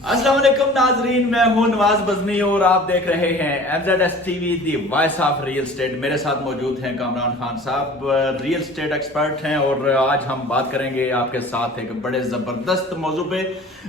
अस्सलाम वालेकुम नाजरीन, मैं हूं नवाज बजनी और आप देख रहे हैं MZS TV the voice of real estate. मेरे साथ मौजूद हैं कामरान खान साहब, रियल स्टेट एक्सपर्ट हैं और आज हम बात करेंगे आपके साथ एक बड़े जबरदस्त मौजू पे,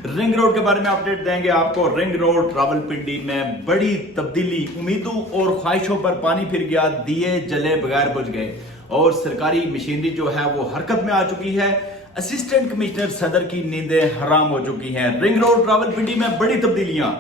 रिंग रोड के बारे में अपडेट देंगे आपको। रिंग रोड रावलपिंडी में बड़ी तब्दीली, उम्मीदों और ख्वाहिशों पर पानी फिर गया, दिए जले बगैर बुझ गए और सरकारी मशीनरी जो है वो हरकत में आ चुकी है। असिस्टेंट कमिश्नर सदर की नींदें हराम हो चुकी हैं। रिंग रोड रावलपिंडी में बड़ी तब्दीलियां,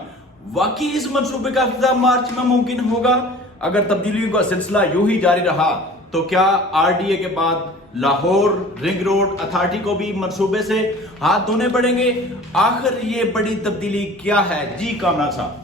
वाकई इस मंसूबे का इफ्तिताह मार्च में मुमकिन होगा? अगर तब्दीलियों का सिलसिला यूं ही जारी रहा तो क्या RDA के बाद लाहौर रिंग रोड अथॉरिटी को भी मंसूबे से हाथ धोने पड़ेंगे? आखिर ये बड़ी तब्दीली क्या है? जी कामरान साहब।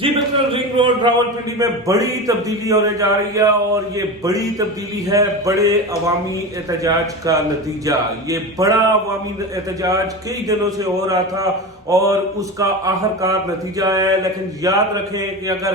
जी बिल्कुल, रिंग रोड रावलपिंडी में बड़ी तब्दीली होने जा रही है और ये बड़ी तब्दीली है बड़े अवामी एहतजाज का नतीजा। ये बड़ा अवामी एहतजाज कई दिनों से हो रहा था और उसका आखिरकार नतीजा है। लेकिन याद रखें कि अगर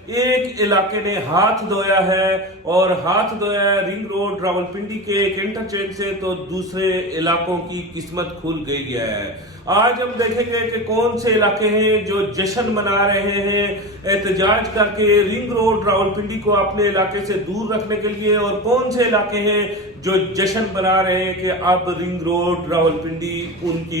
एक इलाके ने हाथ धोया है और हाथ धोया है रिंग रोड रावलपिंडी के एक इंटरचेंज से, तो दूसरे इलाकों की किस्मत खुल गई है। आज हम देखेंगे कि कौन से इलाके हैं जो जश्न मना रहे हैं एहतजाज करके रिंग रोड रावलपिंडी को अपने इलाके से दूर रखने के लिए, और कौन से इलाके हैं जो जश्न मना रहे हैं कि अब रिंग रोड रावलपिंडी उनकी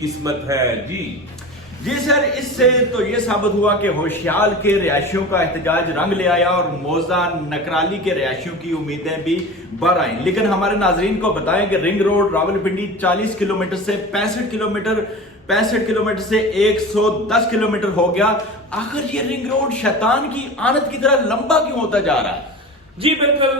किस्मत है। जी सर, इससे तो ये साबित हुआ कि होशियाल के रिहायशियों का एहतजाज रंग ले आया और मौजा नकराली के रिहायशियों की उम्मीदें भी बढ़ आई। लेकिन हमारे नाजरीन को बताएं कि रिंग रोड रावलपिंडी 40 किलोमीटर से 65 किलोमीटर से 110 किलोमीटर हो गया। आखिर ये रिंग रोड शैतान की आनत की तरह लंबा क्यों होता जा रहा है? जी बिल्कुल,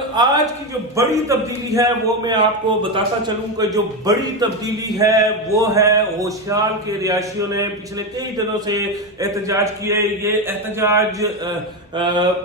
आज की जो बड़ी तब्दीली है वो मैं आपको बताता चलूं कि जो बड़ी तब्दीली है वो है होशियार के रिहायशियों ने पिछले कई दिनों से एहतजाज किए। ये एहतजाज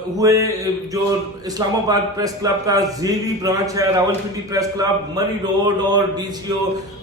हुए जो इस्लामाबाद प्रेस क्लब का जेवी ब्रांच है, रावलपिंडी प्रेस क्लब, मरी रोड और DCO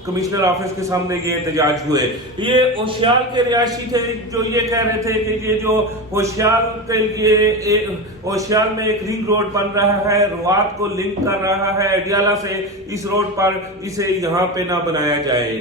कमिश्नर ऑफिस के सामने ये एहतजाज हुए। ये होशियार के रिहायशी थे जो ये कह रहे थे कि ये जो होशियार के लिए होशियार में एक रिंग रोड बन रहा है, रुआत को लिंक कर रहा है अडियाला से, इस रोड पर इसे यहाँ पे ना बनाया जाए।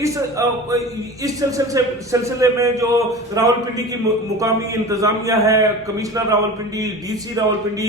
इस सिलसिले में जो रावलपिंडी की मुकामी इंतजामिया है, कमिश्नर रावलपिंडी, DC रावलपिंडी,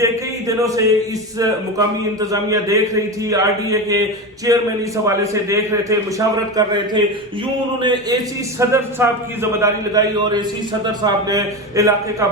ये कई दिनों से इस मुकामी इंतजामिया देख रही थी। RDA के चेयरमैन इस हवाले से देख रहे थे, मुशावरत कर रहे थे। यूं उन्होंने AC सदर साहब की जिम्मेदारी लगाई और AC सदर साहब ने इलाके का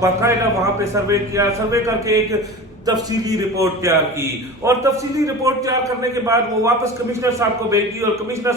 बाकायदा वहां पे सर्वे किया। सर्वे करके एक तफसीली रिपोर्ट तैयार की और तफसीली रिपोर्ट तैयार करने के बाद वो वापस कमिश्नर साहब को भेज दी। और कमिश्नर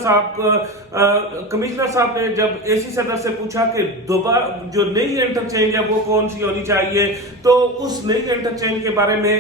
साहब ने जब AC सदर से पूछा कि दोबारा जो नई इंटरचेंज है वो कौन सी होनी चाहिए, तो उस नई इंटरचेंज के बारे में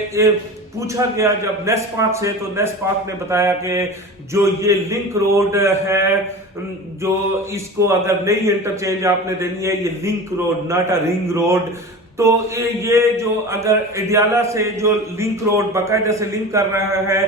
पूछा गया जब नेस्पाक से, तो नेस्पाक ने बताया कि जो ये लिंक रोड है, जो इसको अगर नई इंटरचेंज आपने देनी है, ये link road, not a ring road. तो ये जो अगर अडियाला से जो लिंक रोड बाकायदा से लिंक कर रहा है,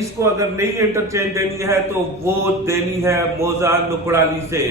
इसको अगर नई इंटरचेंज देनी है तो वो देनी है मौजा नुकड़ाली से।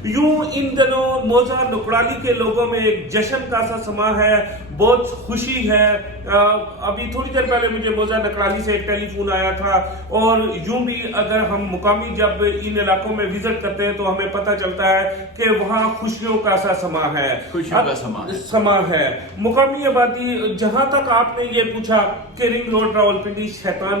यूं इन दिनों मौजा नुकड़ाली के लोगों में एक जश्न का सा समा है, बहुत खुशी है। अभी थोड़ी देर पहले मुझे मौजा नुकड़ाली से एक टेलीफोन आया था और यूं भी अगर हम मुकामी जब इन इलाकों में विजिट करते हैं तो हमें पता चलता है कि वहां खुशियों का सा समा है, खुशियों का समा है। मुकामी आबादी, जहां तक आपने ये पूछा कि रिंग रोड रावलपिंडी शैतान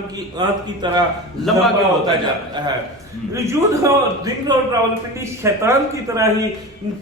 की आंत की तरह लंबा क्यों होता जा रहा है, रिंग रोड रावलपिंडी शैतान की तरह ही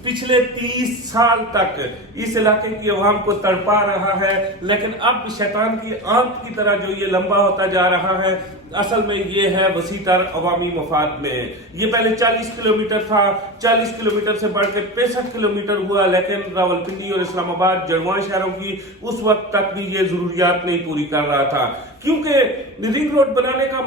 पिछले 30 साल तक इस इलाके की अवाम को तड़पा रहा है। लेकिन अब शैतान की आंत की तरह जो ये लंबा होता जा रहा है, असल में ये है वसीतर अवामी मफाद में। ये पहले 40 किलोमीटर था, 40 किलोमीटर से बढ़ के 65 किलोमीटर हुआ। लेकिन रावलपिंडी और इस्लामाबाद जड़वां शहरों की उस वक्त तक भी ये जरूरियात नहीं पूरी कर रहा था, क्योंकि रिंग रोड बनाने का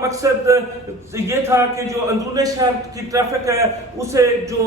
मकसद ये था कि जो अंदरूनी शहर की ट्रैफिक है उसे जो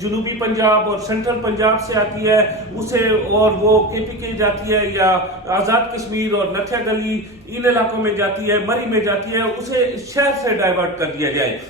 जनूबी पंजाब और सेंट्रल पंजाब से आती है उसे, और वो KPK जाती है या आजाद कश्मीर और नथिया गली इन इलाकों में जाती है, मरी में जाती है, उसे शहर से डाइवर्ट कर दिया जाए।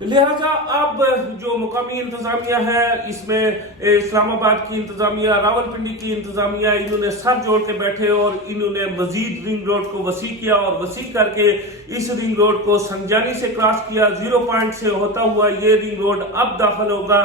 लिहाजा अब जो मुकामी इंतजामिया है, इसमें इस्लामाबाद की इंतजामिया, रावलपिंडी की इंतजामिया, इन्होंने सर जोड़ के बैठे और इन्होंने मजीद रिंग रोड को वसी किया और वसी करके इस रिंग रोड को संजानी से क्रॉस किया। 0 पॉइंट से होता हुआ ये रिंग रोड अब दाखिल होगा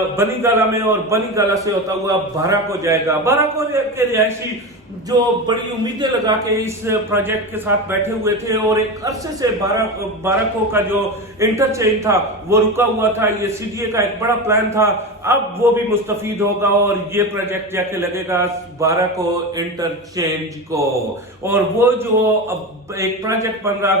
बनी गाला में और बनी गाला से होता हुआ बाराको जाएगा। बाराको के रिहायशी जो बड़ी उम्मीदें लगा के इस प्रोजेक्ट के साथ बैठे हुए थे और एक अरसे से बाराको का जो इंटरचेंज था वो रुका हुआ था, ये सीडीए का एक बड़ा प्लान था, अब वो भी मुस्तफीद होगा और ये प्रोजेक्ट जाके लगेगा बाराको इंटरचेंज को। और वो जो अब एक प्रोजेक्ट बन रहा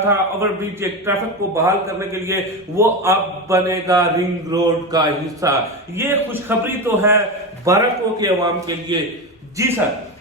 था ओवरब्रिज, एक ट्रैफिक को बहाल करने के लिए, वो अब बनेगा रिंग रोड का हिस्सा। ये खुशखबरी तो है बाराको के अवाम के लिए। जी सर।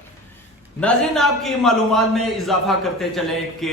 नाज़रीन, आपकी मालूमात में इजाफा करते चले कि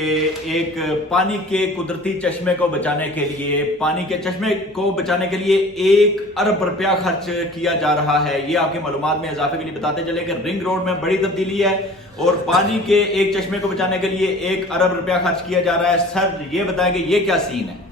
एक पानी के कुदरती चश्मे को बचाने के लिए, पानी के चश्मे को बचाने के लिए 1 अरब रुपया खर्च किया जा रहा है। ये आपकी मालूमात में इजाफे के लिए बताते चले कि रिंग रोड में बड़ी तब्दीली है और पानी के एक चश्मे को बचाने के लिए 1 अरब रुपया खर्च किया जा रहा है। सर, ये बताएं कि ये क्या सीन है?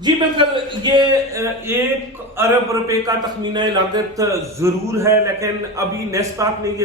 जी बिल्कुल, ये 1 अरब रुपए का तखमीना लागत जरूर है, लेकिन अभी नेस्पाक ने ये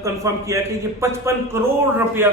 कंफर्म किया कि ये 55 करोड़ रुपया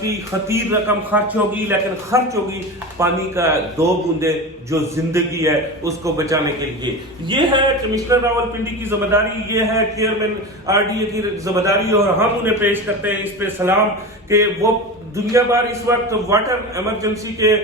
की खतीर रकम खर्च होगी, लेकिन खर्च होगी पानी का 2 बूंदे जो जिंदगी है उसको बचाने के लिए। ये है कमिश्नर रावलपिंडी की जिम्मेदारी, ये है चेयरमैन आरडीए की जिम्मेदारी और हम उन्हें पेश करते हैं इस पे सलाम कि वो दुनिया भर इस वक्त वाटर इमरजेंसी के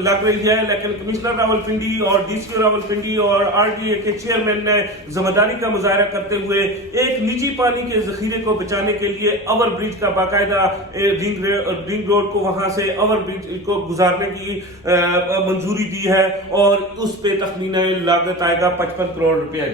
लग रही है, लेकिन कमिश्नर रावलपिंडी और डीसी रावलपिंडी और आरडीए के चेयरमैन ने जिम्मेदारी का मुजाहरा करते हुए एक निजी पानी के जखीरे को बचाने के लिए ओवर ब्रिज का बाकायदा रिंग रोड को वहां से ओवर ब्रिज को गुजारने की मंजूरी दी है और उस पे तखमीना लागत आएगा 55 करोड़ रुपया।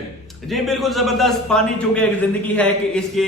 जी बिल्कुल जबरदस्त। पानी चूंकि एक जिंदगी है कि इसकी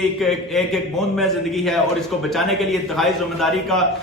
एक बूंद में जिंदगी है और इसको बचाने के लिए इंतहाई जिम्मेदारी का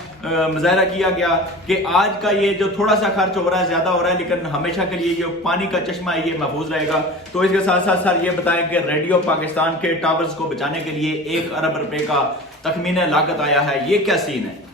मुजाहरा किया गया कि आज का ये जो थोड़ा सा खर्च हो रहा है, ज्यादा हो रहा है, लेकिन हमेशा के लिए ये पानी का चश्मा है ये महफूज रहेगा। तो इसके साथ साथ सर ये बताएं कि रेडियो पाकिस्तान के टावर्स को बचाने के लिए 1 अरब रुपए का तखमीना लागत आया है, ये क्या सीन है?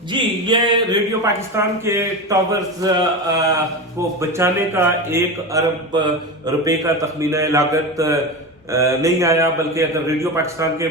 जी, ये रेडियो पाकिस्तान के टावर्स को बचाने का 1 अरब रुपए का तखमीना लागत नहीं आया, बल्कि अगर रेडियो पाकिस्तान के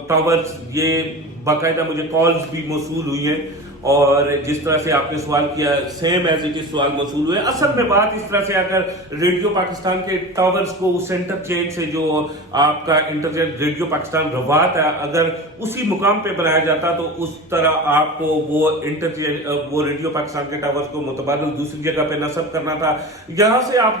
टावर्स, ये बाकायदा मुझे कॉल्स भी मौसूल हुई हैं और जिस तरह से आपने सवाल किया सेम एज इट इज सवाल मौसूल हुए। असल में बात इस तरह से, अगर रेडियो पाकिस्तान के टावर्स को उस इंटरचेंज से जो आपका इंटरचेंज रेडियो पाकिस्तान रवात है, अगर उसी मुकाम पे बनाया जाता तो उस तरह आपको वो इंटरचेंज वो रेडियो पाकिस्तान के टावर्स को मुतबादिल दूसरी जगह पे नस्ब करना था। यहाँ से आप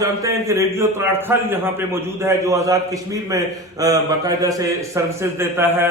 जानते हैं कि रेडियो तराड़खल यहाँ पे मौजूद है जो आजाद कश्मीर में बाकायदा से सर्विसेज देता है,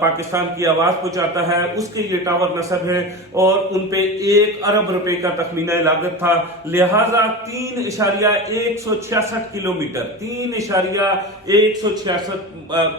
पाकिस्तान की आवाज पहुंचाता है, उसके ये टावर नस्ब है और उन पे 1 अरब रुपए का तखमीना लागत था। लिहाजा 3.166 किलोमीटर 3.166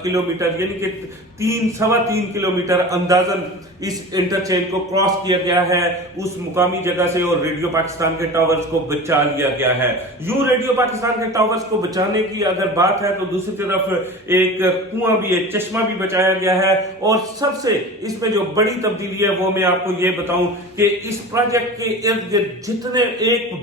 किलोमीटर यानी कि 3.25 किलोमीटर अंदाजन इस इंटरचेंज को क्रॉस किया गया है उस मुकामी जगह से और रेडियो पाकिस्तान के टावर्स को बचा लिया गया है। यूं रेडियो पाकिस्तान के टावर्स को बचाने की अगर बात है तो दूसरी तरफ एक कुआं भी, एक चश्मा भी बचाया गया है। और सबसे इसमें जो बड़ी तब्दीली है वो मैं आपको ये बताऊं कि इस प्रोजेक्ट के इर्द गिर्द जितने एक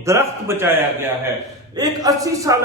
दरख्त बचाया गया है, एक 80 साल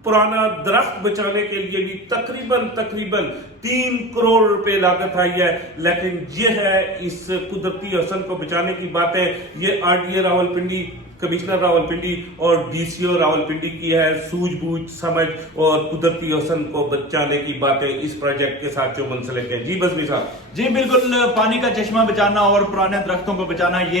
पुराना दरख्त बचाने के लिए भी तकरीबन 3 करोड़ रुपए लागत आई है। लेकिन ये है इस कुदरती हसन को बचाने की बातें, ये आरडीए रावलपिंडी, कमिश्नर रावलपिंडी और डीसीओ रावलपिंडी की है सूझबूझ, समझ और कुदरती हसन को बचाने की बातें इस प्रोजेक्ट के साथ जो मुंसलिक है। जी बज़मी साहब। जी बिल्कुल, पानी का चश्मा बचाना और पुराने दरख्तों को बचाना ये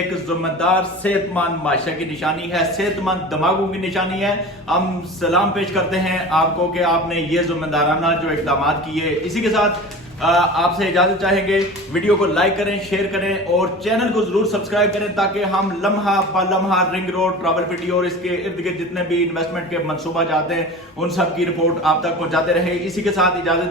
एक जिम्मेदार सेहतमंद माशरे की निशानी है, सेहतमंद दिमागों की निशानी है। हम सलाम पेश करते हैं आपको कि आपने ये जिम्मेदाराना जो इकदाम किए। इसी के साथ आपसे इजाजत चाहेंगे। वीडियो को लाइक करें, शेयर करें और चैनल को जरूर सब्सक्राइब करें ताकि हम लम्हा ब लम्हा रिंग रोड, रावलपिंडी और इसके इर्द गिर्द जितने भी इन्वेस्टमेंट के मंसूबा जाते हैं उन सब की रिपोर्ट आप तक पहुंचाते रहे। इसी के साथ इजाजत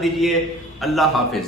दीजिए। अल्लाह हाफिज।